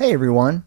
Hey everyone.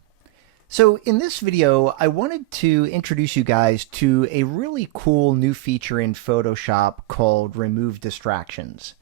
So in this video, I wanted to introduce you guys to a really cool new feature in Photoshop called Remove Distractions.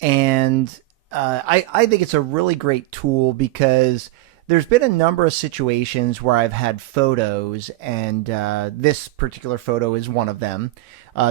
And I think it's a really great tool because there's been a number of situations where I've had photos, and this particular photo is one of them.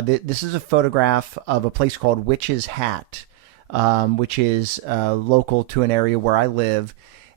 This is a photograph of a place called Witch's Hat, which is local to an area where I live,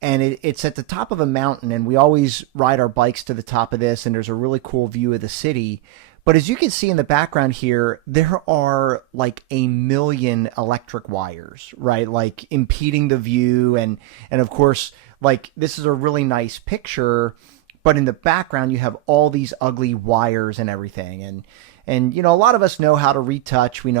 and it's at the top of a mountain, and we always ride our bikes to the top of this, and there's a really cool view of the city. But as you can see in the background here, there are like a million electric wires, right? Like impeding the view, and of course, like this is a really nice picture, but in the background you have all these ugly wires and everything. And a lot of us know how to retouch. We know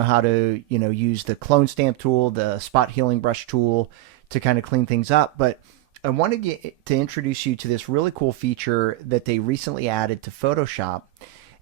how to, use the clone stamp tool, the spot healing brush tool to kind of clean things up, but I wanted to introduce you to this really cool feature that they recently added to Photoshop.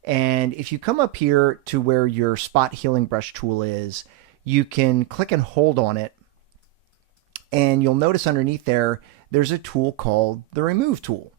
And if you come up here to where your spot healing brush tool is, you can click and hold on it. And you'll notice underneath there's a tool called the Remove tool.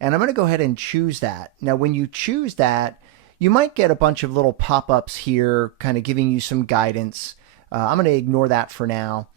And I'm going to go ahead and choose that. Now, when you choose that, you might get a bunch of little pop-ups here kind of giving you some guidance. I'm going to ignore that for now.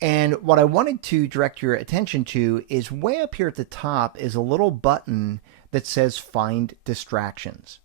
And what I wanted to direct your attention to is way up here at the top is a little button that says Find Distractions.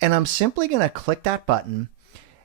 And I'm simply going to click that button,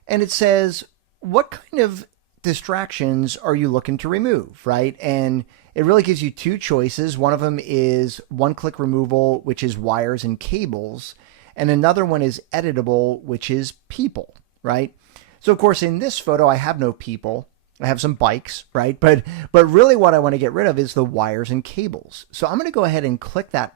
and it says, what kind of distractions are you looking to remove, right? And it really gives you two choices. One of them is one-click removal, which is wires and cables, and another one is editable, which is people, right? So of course, in this photo, I have no people. I have some bikes, right? But really what I want to get rid of is the wires and cables. So I'm going to go ahead and click that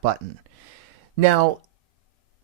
button. Now,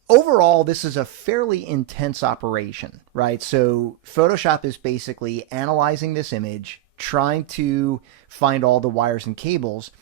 overall, this is a fairly intense operation, right? So Photoshop is basically analyzing this image, trying to find all the wires and cables.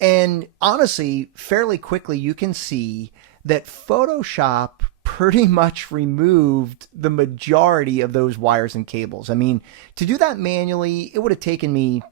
And honestly, fairly quickly, you can see that Photoshop pretty much removed the majority of those wires and cables. I mean, to do that manually, it would have taken me,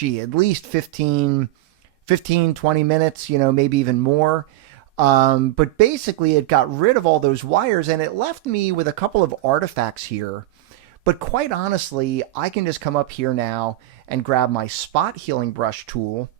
at least 15, 20 minutes, maybe even more. But basically, it got rid of all those wires, and it left me with a couple of artifacts here. But quite honestly, I can just come up here now and grab my spot healing brush tool.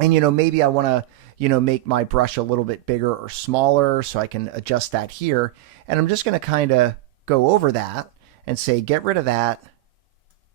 And, maybe I want to, make my brush a little bit bigger or smaller, so I can adjust that here. And I'm just going to kind of go over that and say, get rid of that,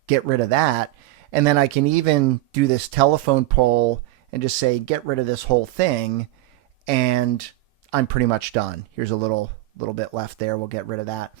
get rid of that. And then I can even do this telephone pole and just say, get rid of this whole thing. And I'm pretty much done. Here's a little bit left there. We'll get rid of that.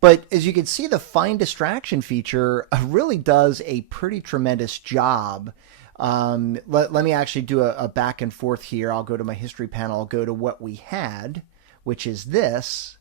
But as you can see, the Find Distraction feature really does a pretty tremendous job. Let me actually do a back and forth here. I'll go to my history panel. I'll go to what we had, which is this.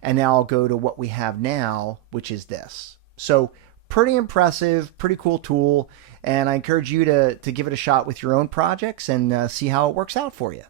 And now I'll go to what we have now, which is this. So pretty impressive, pretty cool tool. And I encourage you to give it a shot with your own projects and see how it works out for you.